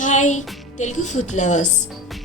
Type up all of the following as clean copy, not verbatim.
Hi Telugu food lovers.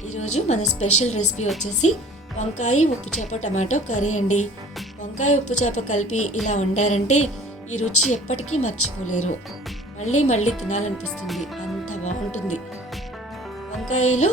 ఈరోజు మన special recipe వచ్చేసి వంకాయ ఉప్పు చేప టమాటో కర్రీ అండి. వంకాయ ఉప్పు చేప కలిపి ఇలా వండారంటే ఈ రుచి ఎప్పటికీ మర్చిపోలేరు. మళ్ళీ మళ్ళీ తినాలనిపిస్తుంది, అంత బాగుంటుంది. వంకాయలో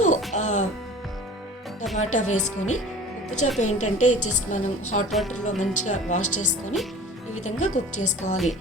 టమాటా వేసుకొని ఉప్పు చేప ఏంటంటే జస్ట్ మనం హాట్ వాటర్లో మంచిగా వాష్ చేసుకొని ఈ విధంగా కుక్ చేసుకోవాలి.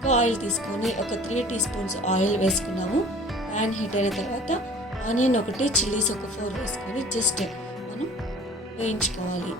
కుక్ ఆయిల్ తీసుకొని ఒక 3 టీ స్పూన్స్ ఆయిల్ వేసుకున్నాము. ప్యాన్ హీట్ అయిన తర్వాత ఆనియన్ ఒకటి, చిల్లీస్ ఒక 4 వేసుకొని జస్ట్ మనం వేయించుకోవాలి.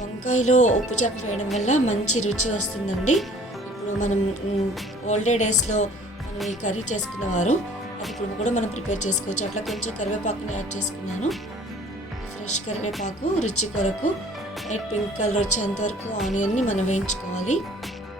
వంకాయలో ఉప్పు చేప వేయడం వల్ల మంచి రుచి వస్తుందండి. ఇప్పుడు మనం ఓల్డే డేస్లో మనం ఈ కర్రీ చేసుకున్నవారు అది ఇప్పుడు కూడా మనం ప్రిపేర్ చేసుకోవచ్చు. అట్లా కొంచెం కరివేపాకుని యాడ్ చేసుకున్నాను. ఫ్రెష్ కరివేపాకు రుచి కొరకు లైట్ పింక్ కలర్ వచ్చేంత వరకు ఆనియన్ని మనం వేయించుకోవాలి.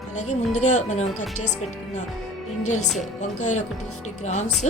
అలాగే ముందుగా మనం కట్ చేసి పెట్టుకున్న బ్రింజల్స్ వంకాయలు ఒక 250 గ్రామ్స్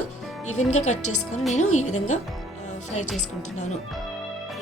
ఈవెన్గా కట్ చేసుకొని నేను ఈ విధంగా ఫ్రై చేసుకుంటున్నాను.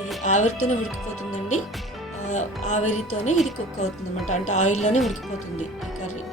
ఇది ఆవిరితోనే ఉడికిపోతుందండి. ఆవిరితోనే ఇది కుక్ అవుతుంది అనమాట, అంటే ఆయిల్లోనే ఉడికిపోతుంది ఈ కర్రీ.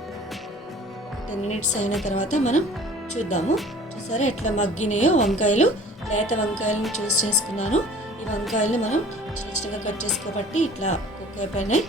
10 మినిట్స్ అయిన తర్వాత మనం చూద్దాము. చూసారా ఎట్లా మగ్గినాయో వంకాయలు. లేత వంకాయలను చూస్ చేసుకున్నాను. ఈ వంకాయలు మనం చిన్న చిన్నగా కట్ చేసుకోబట్టి ఇట్లా కుక్ అయిపోయినాయి.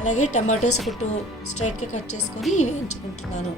అలాగే టమాటోస్ ఒక 2 స్ట్రైట్గా కట్ చేసుకొని వేయించుకుంటున్నాను.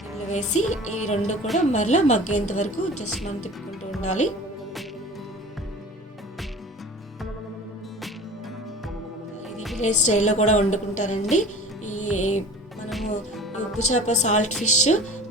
ఇందులో వేసి ఈ రెండు కూడా మరలా మగ్గేంత వరకు జస్ట్ మనం తిప్పుకుంటూ ఉండాలి. ఇది విలేజ్ స్టైల్లో కూడా వండుకుంటారండి. ఈ మనము ఉప్పు చేప సాల్ట్ ఫిష్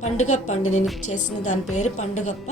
పండుగప్ప అండి. నేను చేసిన దాని పేరు పండుగప్ప.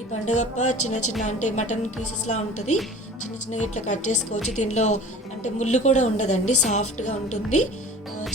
ఈ పండుగప్ప చిన్న చిన్న అంటే మటన్ పీసెస్లా ఉంటుంది. చిన్న చిన్నగా ఇట్లా కట్ చేసుకోవచ్చు. దీనిలో అంటే ముళ్ళు కూడా ఉండదండి, సాఫ్ట్గా ఉంటుంది.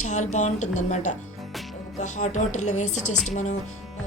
చాలా బాగుంటుంది అనమాట. ఒక హాట్ వాటర్లో వేసి జస్ట్ మనం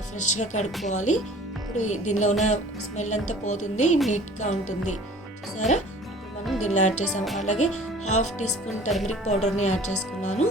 ఫ్రెష్గా కడుక్కోవాలి. ఇప్పుడు దీనిలో ఉన్న స్మెల్ అంతా పోతుంది, నీట్గా ఉంటుంది. చూసారా ఇప్పుడు మనం దీనిలో యాడ్ చేసాము. అలాగే 1/2 టీ స్పూన్ టర్మరిక్ పౌడర్ని యాడ్ చేసుకున్నాను.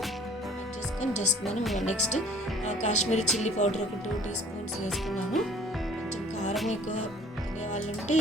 యాడ్ చేసుకొని జస్ట్ మనం నెక్స్ట్ కాశ్మీరీ చిల్లీ పౌడర్ ఒక 2 టీ స్పూన్స్ వేసుకున్నాను. కొంచెం కారం ఎక్కువ తినే వాళ్ళు ఉంటే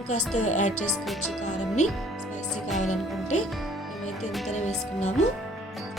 ఇంకాస్త యాడ్ చేసుకోవచ్చు కారంని, స్పైసీ కావాలనుకుంటే. మేమైతే ఇంతనే వేసుకున్నాము.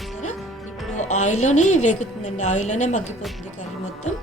సరే ఇప్పుడు ఆయిల్లోనే వేగుతుందండి, ఆయిల్లోనే మగ్గిపోతుంది కర్రీ మొత్తం.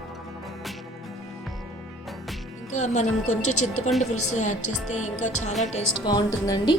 ఇంకా మనం కొంచెం చింతపండు పులుసు యాడ్ చేస్తే ఇంకా చాలా టేస్ట్ బాగుంటుందండి.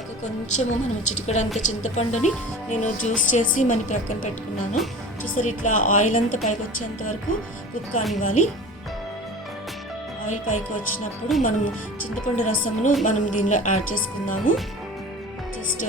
ఒక కొంచెము మనం చిటికడంత చింతపండుని నేను జ్యూస్ చేసి మన ప్రక్కన పెట్టుకున్నాను. చూసారు ఇట్లా ఆయిల్ అంతా పైకి వచ్చేంత వరకు కుక్ కానివ్వాలి. ఆయిల్ పైకి వచ్చినప్పుడు మనం చింతపండు రసమును మనం దీనిలో యాడ్ చేసుకుందాము. జస్ట్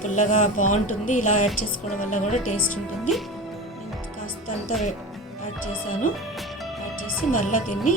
పుల్లగా బాగుంటుంది. ఇలా యాడ్ చేసుకోవడం వల్ల కూడా టేస్ట్ ఉంటుంది. నేను కాస్త అంతా యాడ్ చేశాను. యాడ్ చేసి మళ్ళీ దీన్ని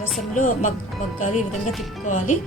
రసంలో మగ్గాలి. ఈ విధంగా తిప్పుకోవాలి.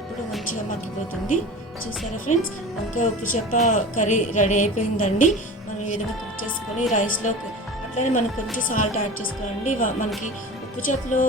అప్పుడు మంచిగా మగ్గిపోతుంది. చూసారా ఫ్రెండ్స్, వంకాయ ఉప్పు చేప కర్రీ రెడీ అయిపోయిందండి. మనం ఈ విధంగా కుక్ చేసుకొని రైస్లో అట్లనే మనం కొంచెం సాల్ట్ యాడ్ చేసుకోవాలండి. మనకి ఉప్పు చేపలో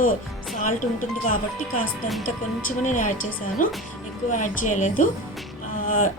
సాల్ట్ ఉంటుంది కాబట్టి కాస్తంత కొంచెం నేను యాడ్ చేశాను, ఎక్కువ యాడ్ చేయలేదు.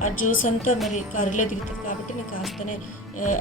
ఆ జ్యూస్ అంతా మరి కర్రీలో దిగుతుంది కాబట్టి నేను కాస్తనే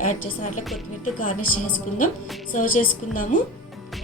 యాడ్ చేశాను. అట్లా కొత్తిమీరతో గార్నిష్ చేసుకుందాం, సర్వ్ చేసుకుందాము.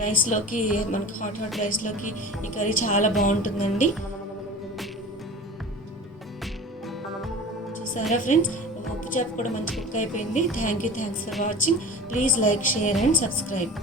రైస్లోకి మనకి హాట్ రైస్లోకి ఈ కర్రీ చాలా బాగుంటుందండి. చూసారా ఫ్రెండ్స్, ఉప్పు చేప కూడా మంచి కుక్ అయిపోయింది. Thanks for watching. Please like, share and subscribe.